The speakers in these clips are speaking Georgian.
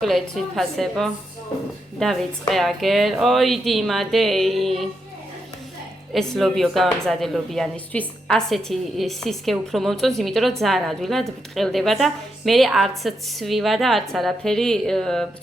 Let's ფასებო დავიწყე აგერ ოი დიმადეი ეს ლობიო გავამზადე ლობიანისთვის ასეთი სისქე უფრო მომწონს იმიტომ რომ ძალიან ადვილად ბრტყელდება და მე არც ცვივა და არც არაფერი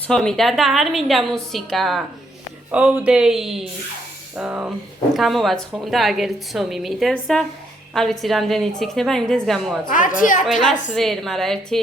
ცომიდან და არ მინდა მუსიკა ოუდეი გამოვაცხონდა აგერ ცომი მიდევს და არ ვიცი რამდენიც იქნება იმდენს გამოვაცხობა ყველას ვერ მაგრამ ერთი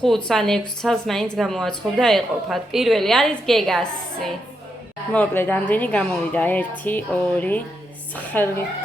5 ან 6 წელს მაინც გამოაცხობდა ეყოფათ. პირველი არის გეგასი. მოკლედ ამდენი გამოვიდა 1 2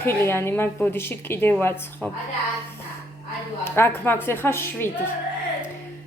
9 მაგ ბოდიშით კიდევ ვაცხობ. აქ მაქვს ახლა 7.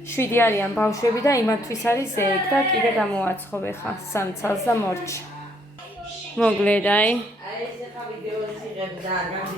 7 არიან ბავშვები და იმათთვის არის ეგ და კიდე გამოაცხობ ახლა 3 წელს და მორჩ. მოკლედ აი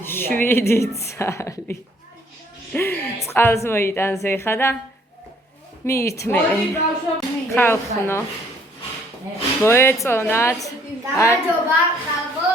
7 წელი. წყალს მოიტანს ახლა და მიირთმევენ ხალხნო მოეწონათ გამარჯობა ხალხო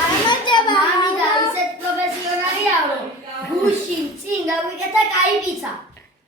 არამოდება ამიდა ისეთ პროფესიონალია რომ გუშინ წინ გავიკეთა კაი პიცა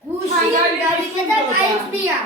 გუშინ გავიკეთა კაი წვია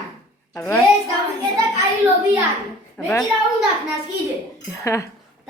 ეს გავიკეთა კაი ლობიანი მე რა უნდა ხნას კიდე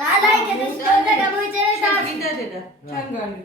და ლაიქეთ ეს და გამოიწერეთ და კიდე დედა ჩანგალი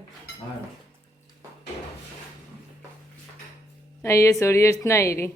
აი ეს ორი ერთნაირი.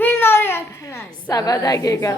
ვინ ორი ერთნაირი? საბა და გეგა.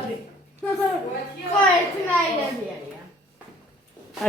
ხო ერთნაირები არიან.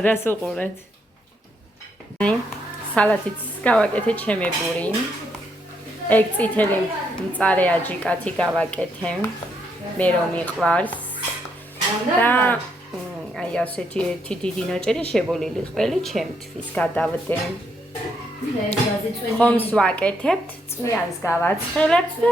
ადას უყურეთ. აი სალათიც გავაკეთე ჩემებური. ეგ წითელი მწარე აჯიკათი გავაკეთე. მე რომ მიყვარს. და აი ასეთი ერთი დიდი ნაჭერი შებოლილი ყველი ჩემთვის გადავდე. ხომს ვაკეთებთ, წვიანს გავაცხელებთ და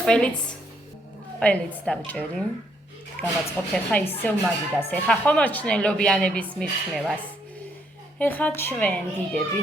ყველიც დავჭერი. გავაწყობთ ახლა ისევ მაგიდას. ახლა ხომ მოჩნენ ლობიანების მირთმევას. ახლა ჩვენ დიდები.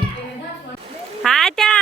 ადა!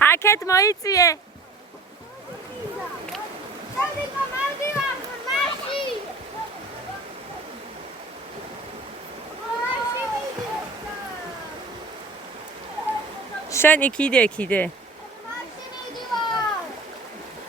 ჰაკეთ მოიწვიე. შენი კიდე.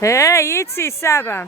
იცი საბა.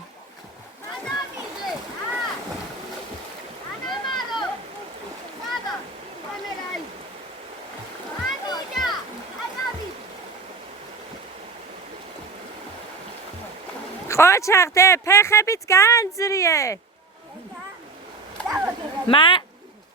ყოჩახდე, ფეხებიც განძრიე.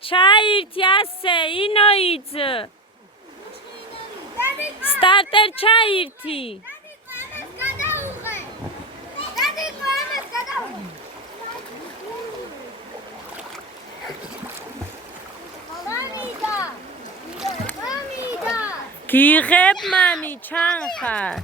ჩაირთი ასე, ინოიც. სტარტერ ჩაირთი. გიღებ მამი ჩანხარ.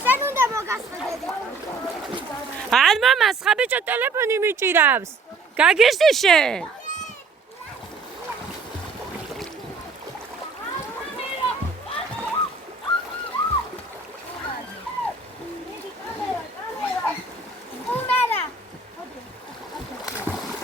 შენ უნდა მოგასხდები. არ მამა ხაბიჭო ტელეფონი მიჭირავს. გაგიშდი შენ.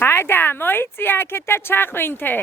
ადა მოიწი აქეთ და ჩაყვინთე.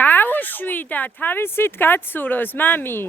გაუშვიდა თავისით გაცუროს მამი.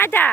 ადა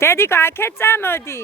დედიკო აქეთ წამოდი.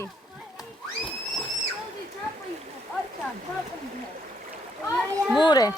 მურე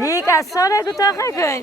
ნიკა სორე გუთახეგენ.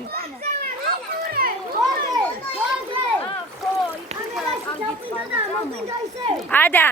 ადა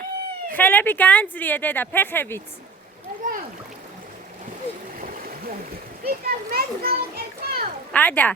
ხელები განძრიე დედა ფეხებიც. ადა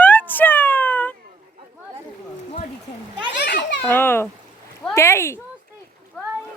ოჩა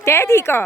დედიკო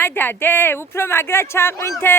ადა დე უფრო მაგრად ჩაყვინთე.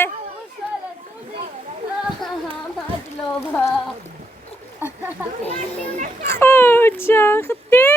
მადლობა. ოჯახდე.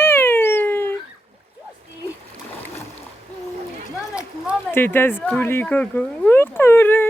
დედას გული გოგო უყურე.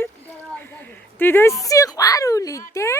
დედა სიყვარული დე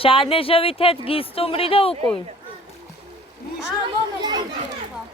შანეჟოვითეთ გისტუმრი და უკუი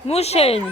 მუშენ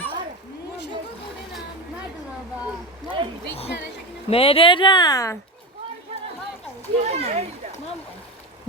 მერე რა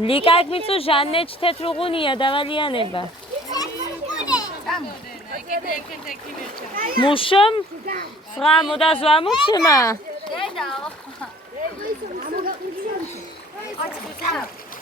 ლიკაკ მიწუ ჟანეჩ თეთრუღუნია დავალიანება მუშომ სღა მოდაზვა მუშმა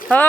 ხო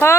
ხო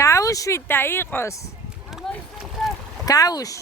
გაუშვით და იყოს გაუშ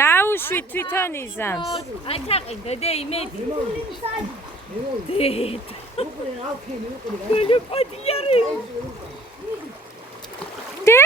გაუშვით თვითონ იზამს აჩაყი დედე იმედი დე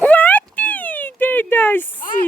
კვატი დედასი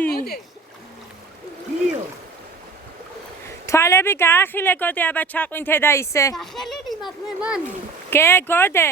თვალები გაახილე გოდე აბა ჩაყვინთე და ისე გახელილი მაქვს მამი გე გოდე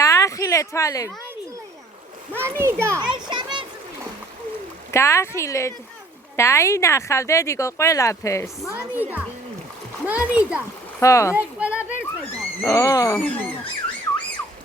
გაახილე თვალები მამიდა გაახილე დაინახავ დედიკო ყველაფერს მამიდა ხო მე ყველაფერს ხედავ ო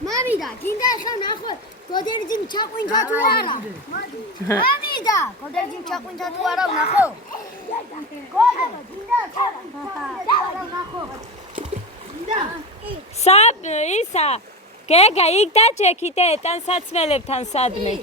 მამიდა გინდა ახლა ნახო გოდერძიმ ჩაყვინთა თუ არა მამიდა გოდერძიმ ჩაყვინთა თუ არა ნახო გოდა გინდა ნახო გინდა საბ ისა გეგა იქ დაჭექით ეტან საცმელებთან სადმე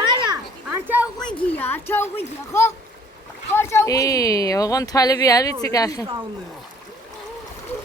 არა არ ჩაუყვინთია ხო ი ოღონ თვალები არ ვიცი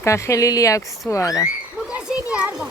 გახელილი აქვს თუ არა ლუკაშინი არ გო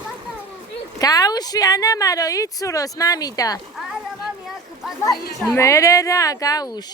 გაუშვი ანამარო იცუროს მამიდა არა მამი აქ პატარა მერე რა გაუშ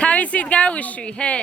თავისით გაუშვი ჰე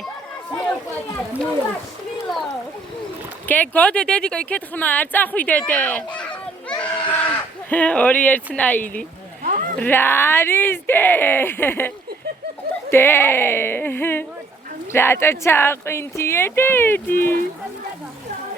გე გოდე დედიკო იქეთ ხმა არ წახვიდეთე ორი ერთნაირი რა არის დე რატო ჩაყვინთიე დედი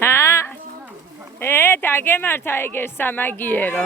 ჰა დაგემართა ეგერ სამაგიერო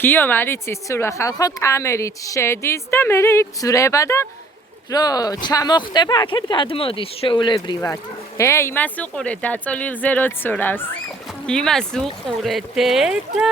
გიომ არიცის ცურვა ხალხო კამერით შედის და მე იქ ძრება და რო ჩამოხტება აქეთ გადმოდის შეულებრივად იმას უყურე დაწოლილზე რო ცურავს იმას უყურე დედა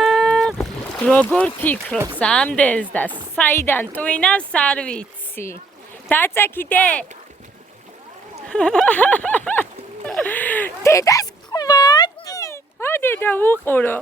როგორ ფიქრობს ამდენს და საიდან ტვინავს არ ვიცი დაწექი დე დედას კვატი დედა უყურო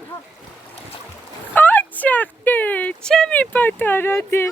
ხოჩახდე ჩემი პატარა დე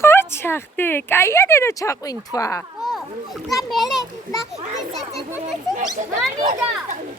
ხოჩახდე კაია დედა ჩაყვინთვა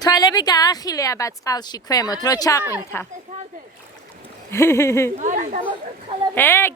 თვალები გაახილე აბა წყალში ქვემოთ რო ჩაყვინთა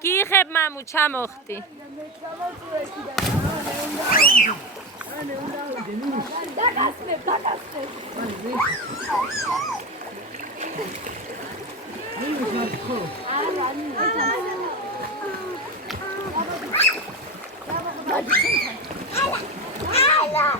გიხებ მამუ ჩამოხტი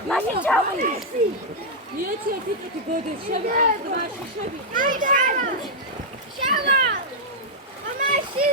მაშინ ჩავიდე. მიეცი ეთიკეტი გოდეს შემიძლია მაშინ შევიდე. შავა. ამაში.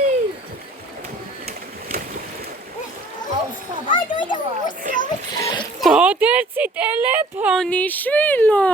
გოდერცი ტელეფონი შვილო.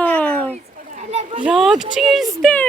რა გჭირს დე?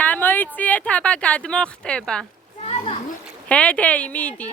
გამოიწიეთ აბა გადმოხტება. ჰედეი მიდი.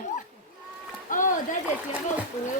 დადეთი აბა უყურე.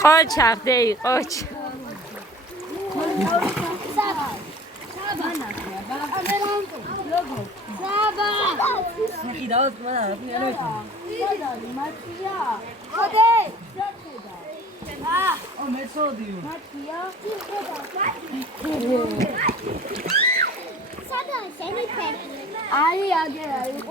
ყოჩა ხდეი ყოჩა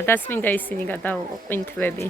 ადასმინდა ისინი გადაყვინთვები.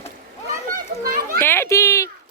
დედი,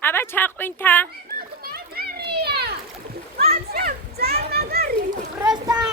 აბა ჩაყვინთა. Просто.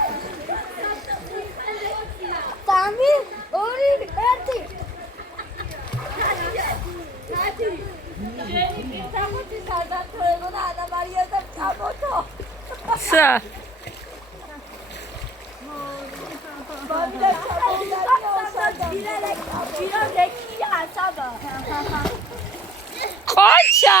ყოჩა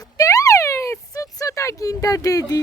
ხდე სუცოდა გინდა დედი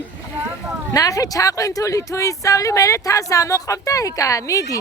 ნახე ჩაყვინთული თუ ისწავლი მე თავს ამოყოფ და ეკა მიდი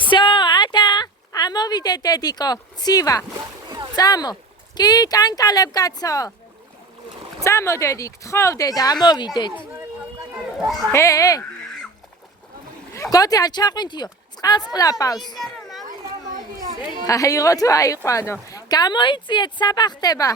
всё ატა ამოვიდე დედიკო ცივა წამო კი კანკალებ კაცო წამოდედი გთხოვდე და ამოვიდეთ გოდი არ ჩაყვინთიო წყალს ყლაპავს აიღო თუ აიყვანო გამოიწიეთ საბახტება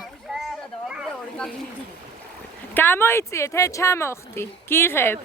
გამოიწიეთ ჩამოხდი გიღებ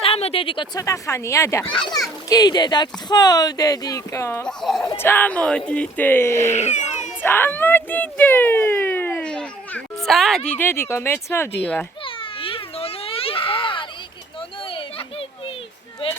წამოდედიკო ცოტა ხანი ადა კიდე და გთხოვდედიკო წამოდიდე წადი დედიკო მეც მოვდივარ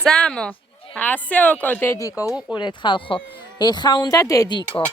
წამო ასე ოკო დედიკო უყურეთ ხალხო ეხა უნდა დედიკო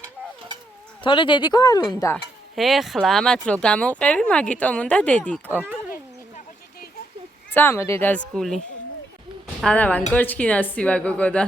თორე დედიკო არ უნდა ეხლა ამათ რო გამოვყევი მაგიტომ უნდა დედიკო წამო დედას გული ანავან კოჩკინასი ვაგოგო და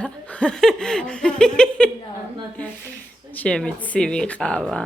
ჩემი ცივი ყავა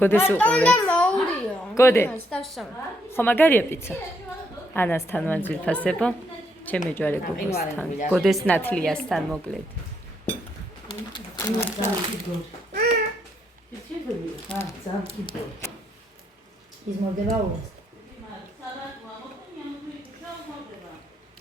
გოდეს უყურეთ გოდე ხო მაგარია პიცა ანასთან ვანძილფასებო ჩემი ჯვარე გოგოსთან გოდეს ნათლიასთან მოკლედ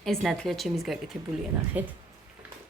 ეს ნათლია ჩემის გაკეთებულია ნახეთ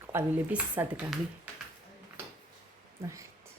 ყვავილების სადგამი ნახეთ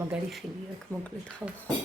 მაგარი ხილი აქვს მოკლედ ხალხო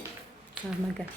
მაგარი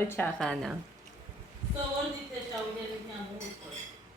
ოჩახანა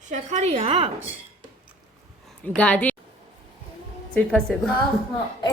შაქარი აქვს გადი ძირფასება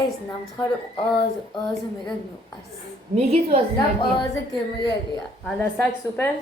ეს ნამცხარი ყველაზე მეტად მიყვარს. მიგიწვას და ყველაზე გემრიელია. ანასაკ სუპერ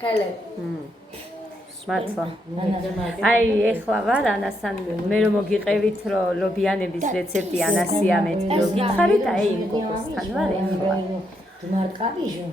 ხელები. მართლა. აი ეხლა ვარ ანასთან მე რომ მოგიყევით რომ ლობიანების რეცეპტი ანასია მეტი რომ გითხარით აი იმ გოგოსთან ვარ ეხლა. თუმარ ყაბიჟო.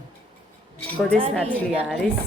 გოდეს ნათლი არის.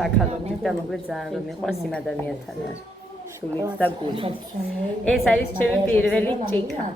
დაკალობდით და მოკლედ ძალიან რომ მიყვარს იმ ადამიანთან ვარ. სულით და გულით. ეს არის ჩემი პირველი ჭიქა.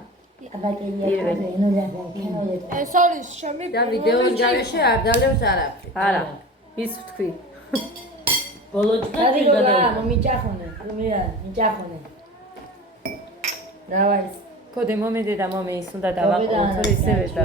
ეს არის ჩემი და ვიდეოს გარეშე არ დალევს არაფერი. არა, ის ვთქვი. ბოლოჭკა გადიგა მომიჭახონე, მიჭახონე. დავაი. კოდე მომედე და მომე ის უნდა დავაყოლოთ, რომ ისევე და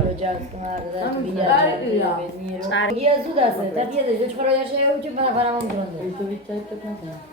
Ardía dudas, tadía de yo para ya se oye para montrón.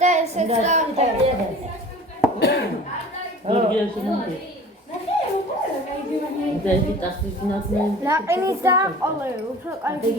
და ესეც რა ლაყინის და ყოლე უფრო კარგი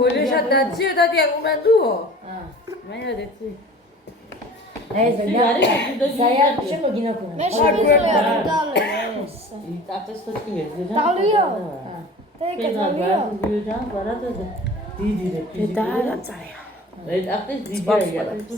Polesha dacio tadía comandúo. Mañana de ti. ეს საერთოდ შენ მოგინახო. მე შემიძლია დავდალე დალია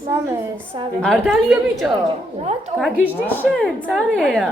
მამე სარი არ დალიო ბიჭო. რატო გაგიჟდი შენ, წარეა.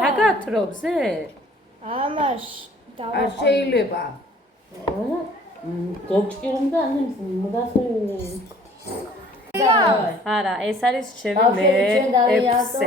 დაგათრობზე. ამაშ არ დავა შეიძლება. არა, ეს არის ჩემი მე-6.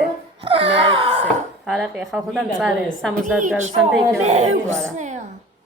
არაყი ხალხოდან წარე 70 გრადუსამდე იქნება არა.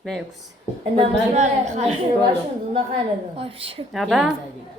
მე-6. აბა,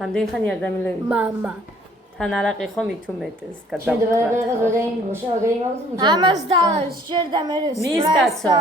ამდენ ხანი არ დამილევი. მამა თან არაყი ხომ ითუმეტეს შენ ამას დალევს ჯერ და მე მის კაცო.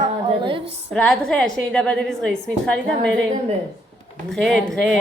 რა დღეა შენი დაბადების დღის მითხარი და მე დღე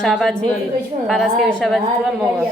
შაბათი პარასკევი შაბათი თუ მოვა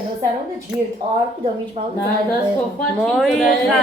მოიღაცა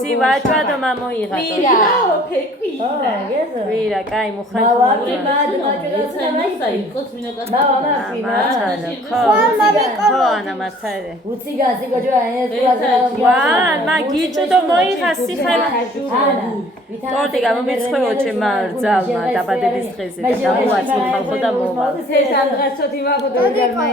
სივაჭვა და მოიღაცა ვირა კაი მუხანა მართალე ვან მაგიჭუ და მოიღა სიხალა ტორტი გამომეცხეო ჩემმა რძალმა დაბადების დღეზე და გამოაცხო ხალხო და მოვა.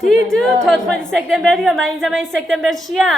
დიდ 14 სექტემბერია, მაინც სექტემბერშია.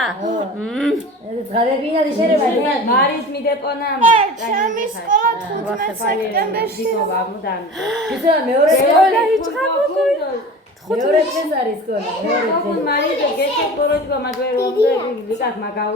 მარის მიდეპონა. ჩემი სკოლა 15 სექტემბერში მეორე სკოლა იწყაბო მეორე დღეს არის სკოლა. მეორე მარის გეჩო პოროჯგო მაგერონდე ვიკათ მაგაუ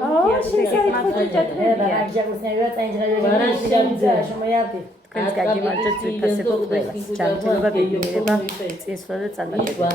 თქვენს გაგიმარჯვეთ ვიფასებო ყველას. ჯანმრთელობა ბედნიერება წინსვლა და წარმატება.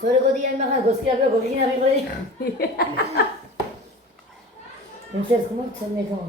Sore godía en baja, dos que había godía, me godía. Entonces, ¿cómo se me como?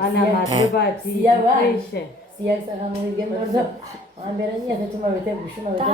Ana Matebati. Si ya está muy bien, ¿no? A ver, ya se toma vete, pues no vete.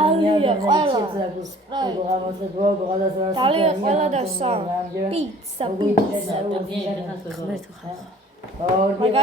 პიცა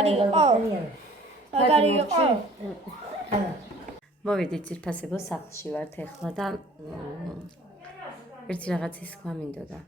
მაგარი იყო მოვიდით ძირფასებო სახლში ვართ ეხლა და ერთი რაღაცის თქვა მინდოდა.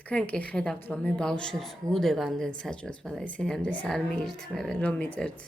თქვენ კი ხედავთ რომ მე ბავშვებს ვუდებ ამდენ საჭმელს, მაგრამ ისინი ამდენს არ მიირთმევენ, რომ მიწერთ.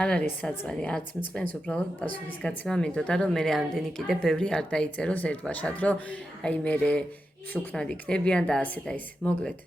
არ არის საწყენი, არც მწყენს, უბრალოდ პასუხისგაცემა მინდოდა, რომ მე ამდენი კიდე ბევრი არ დაიწეროს ერთბაშად, რომ აი მე სუქნად იქნებიან და ასე და ისე. მოკლედ,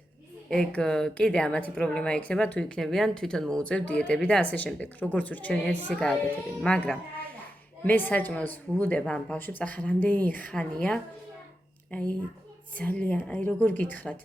ეგ კიდე ამათი პრობლემა იქნება, თუ იქნებიან თვითონ მოუწევთ დიეტები და ასე შემდეგ. როგორც ურჩევნიათ ისე გააკეთებენ, მაგრამ მე საჭმელს ვუდებ ამ ბავშვებს ახლა რამდენი ხანია, აი ძალიან, აი როგორ გითხრათ,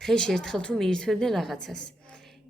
დღეში ერთხელ თუ მიირთმევდნენ რაღაცას.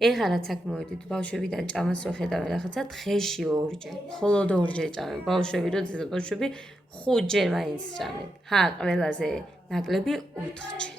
ეხლა რაც აქ მოვიდით, ბავშვებიდან ჭამას რო ხედავენ რაღაცა, დღეში ორჯერ, მხოლოდ ორჯერ ჭამენ. ბავშვები, როდესაც ბავშვები 5 ჯერ მაინც ჭამენ. ყველაზე ნაკლები 4 ჯერ.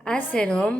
ასე რომ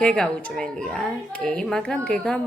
გეგა უჭმელია, კი, მაგრამ გეგამ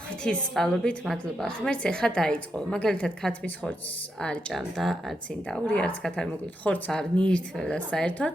ღვთისწყალობით მადლობა. ღმერთს ეხა დაიწყო. მაგალითად, ქათმის ხორცს არ ჭამდა, არც ინდაური, არც ქათარ მოკლედ ხორცს არ მიირთმევდა საერთოდ.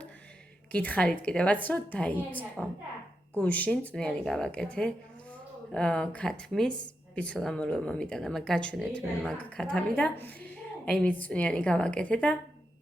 გითხარით კიდევაც, რომ დაიწყო. გუშინ წვნიანი გავაკეთე ქათმის, ბიცოლა მორვა მომიტანა, მაგ გაჩვენეთ მე მაგ ქათამი და აი მის წვნიანი გავაკეთე და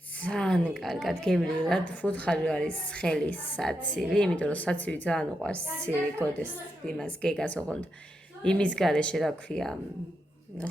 ძალიან კარგად გემრიელად ფუთხარი არის ხელის საცივი, იმიტომ რომ საცივი ძალიან უყვარს ცივი გოდეს იმას გეგას ოღონდ იმის გარეშე რა ქვია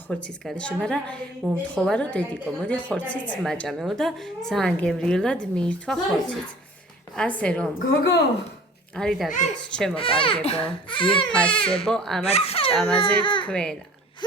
ხორცის გარეშე, მაგრამ მომთხოვა რომ დედიკო მოდი ხორციც მაჭამეო და ძალიან გემრიელად მიირთვა ხორციც. ასე რომ გოგო არის დაგეთ ჩემო კარგებო, ვიფასებო ამათ ჭამაზე თქვენ.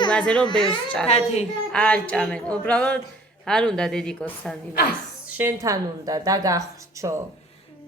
იმაზე რომ ბევრს ჭამენ. არ ჭამენ. უბრალოდ არ უნდა დედიკოსთან იმას. შენთან უნდა დაგახრჩო.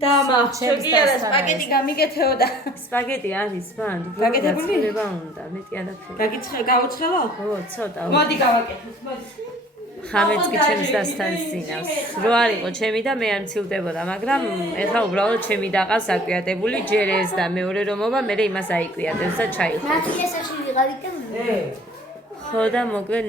დამახჩო კი არა სპაგეტი გამიგეთეო და სპაგეტი არის მან. გაკეთებული? გაცილება უნდა, მეტი არაფერი. გაგიცხე გაუცხელო? ო, ცოტა. მოდი გავაკეთოთ, მოდი. ხამეც კი ჩემს დასთან სინავს. რო არ იყო ჩემი და მე არ მცილდებოდა, მაგრამ ეხლა უბრალოდ ჩემი დაყავს აკვიატებული ჯერ ეს და მეორე რომ მოვა, მე იმას აიკვიატებს და ჩაიხო. ნათლიასაში ვიღავით და ხო და მოკლედ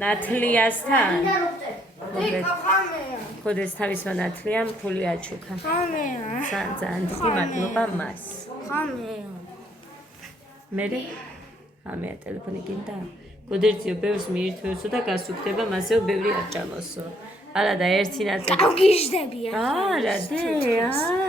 ნათლიასთან. ხოდეს თავისმა ნათლიამ ფული აჩუქა. ძალიან დიდი მადლობა მას. მე ამია ტელეფონი გინდა. გოდერძიო ბევრს მიირთვევსო და გასუქდება მასეო ბევრი არ ჭამოსო. არა და ერთი ნაწილი. გავგიჟდებიან. არა,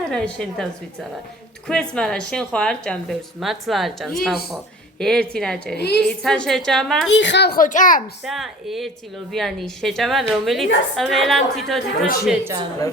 არა, შენ თავს ვიცავარ. თქვენს მაგრამ შენ ხო არ ჭამ ბევრს, მართლა არ ჭამს ხალხო. ერთი ნაწილი პიცა შეჭამა. კი ხალხო ჭამს. და ერთი ლობიანი შეჭამა, რომელიც ყველამ თითო შეჭამა.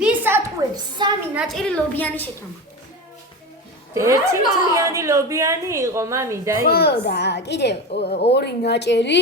ვის ატყუებს სამი ნაწილი ლობიანი შეჭამა. ერთი მთლიანი ლობიანი იყო მამი და ხო და კიდე ორი ნაწილი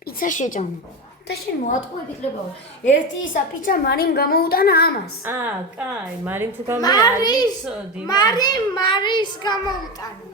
პიცა შეჭამა. და შენ მოატყუებ იქნება. ერთი ისა პიცა მარიმ გამოუტანა ამას. კაი, მარიმ თუ გამიწოდი. მარის გამოუტანა.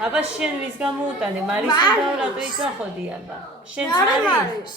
აბა შენ ვის გამოუტანე? მარის უნდა რატო იცახოდი აბა? შენ მარის.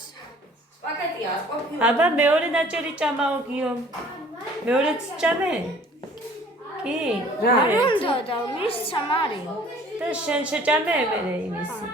სპაგეტი არ ყოფილა. აბა მეორე ნაწილი ჭამაო გიო. მეორეც ჭამე? კი. რა? უნდა და მის სამარი. და შენ შეჭამე მე იმისი.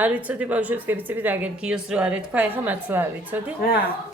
არ ვიცოდი ბავშვებს კებიცები და აგერ გიოს რო არ ეთქვა, ეხა მართლა არ ვიცოდი.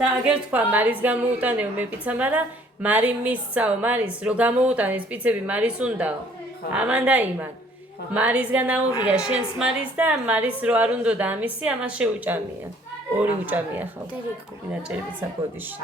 და აგერ თქვა მარის გამოუტანეო მე პიცა, მაგრამ მარი მისცაო, მარის რო გამოუტანეს პიცები მარის უნდაო. ამან და იმან. მარისგან აუღია შენს მარის და მარის რო არ უნდა და ამისი ამას შეუჭამია. ორი უჭამია ხო? ინაჭერი პიცა გოდიში.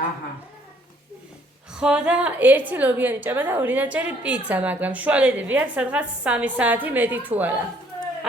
ხო და ერთი ლობიანი ჭამა და ორი ნაჭერი პიცა, მაგრამ შუალედები აქვს სადღაც 3 საათი მეტი თუ არა.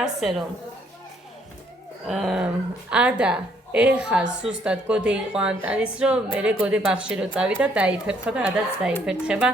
ასე რომ ადა ეხა სუსტად გოდე იყო ამტანის რომ მე გოდე ბაღში რო წავიდა დაიფერთხა და ადაც დაიფერთხება.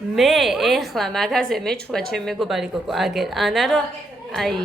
მე ეხლა მაგაზე მეჩხვა ჩემი მეგობარი გოგო აგერ ანა რომ აი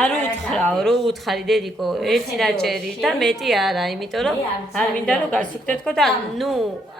არ უთხრაო რო უთხარი დედიკო ერთი ნაჭერი და მეტი არა, იმიტომ რომ არ მინდა რომ გასუქდეთქო და ნუ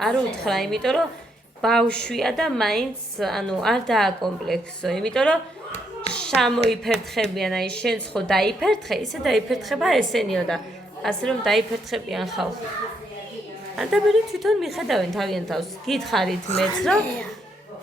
არ უთხრა, იმიტომ რომ ბავშვია და მაინც ანუ არ დააკომპლექსო, იმიტომ რომ შემოიფერთხებიან, აი შენც ხო დაიფერთხე, ისე დაიფერთხება ესენიო და ასე რომ დაიფერთხებიან ხალხი. ანდა მე თვითონ მიხედავენ თავიანთ თავს. გითხარით მეც რომ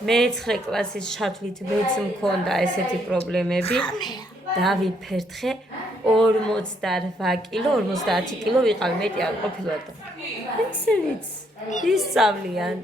მე-9 კლასის შათვლით მეც მქონდა ესეთი პრობლემები. დავიფერთხე 48 კილო, 50 კილო ვიყავი, მეტი არ ყოფილა და. ესენიც ისწავლიან.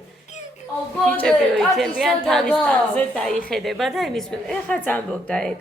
ბიჭები რო იქნებიან თავის ტანზე დაიხედება და იმის ეხაც ამბობდა ეგ.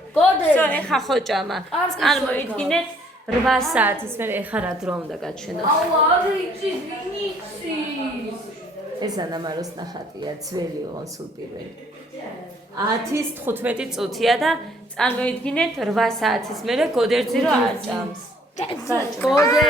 ზო ეხა ხო ჭამა. წარმოიდგინეთ 8 საათის მერე ეხა რა დრო უნდა გაჩვენო. ეს ანამაროს ნახატია, ძველი ოღონ სულ პირველი. 10-ის 15 წუთია და წარმოიდგინეთ 8 საათის მერე გოდერძი რო არ ჭამს. გოდე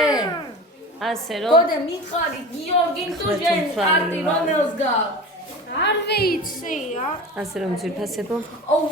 ასე რომ გოდე მითხარი გიორგიმ თუ შენ არტი რომელს გაქვს? არ ვიცი. ასე რომ ძვირფასებო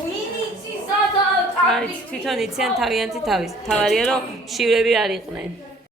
ვინ იცის სადა არის თვითონ იციან თავიანთი თავის. თავარია რომ შივრები არ იყვნენ.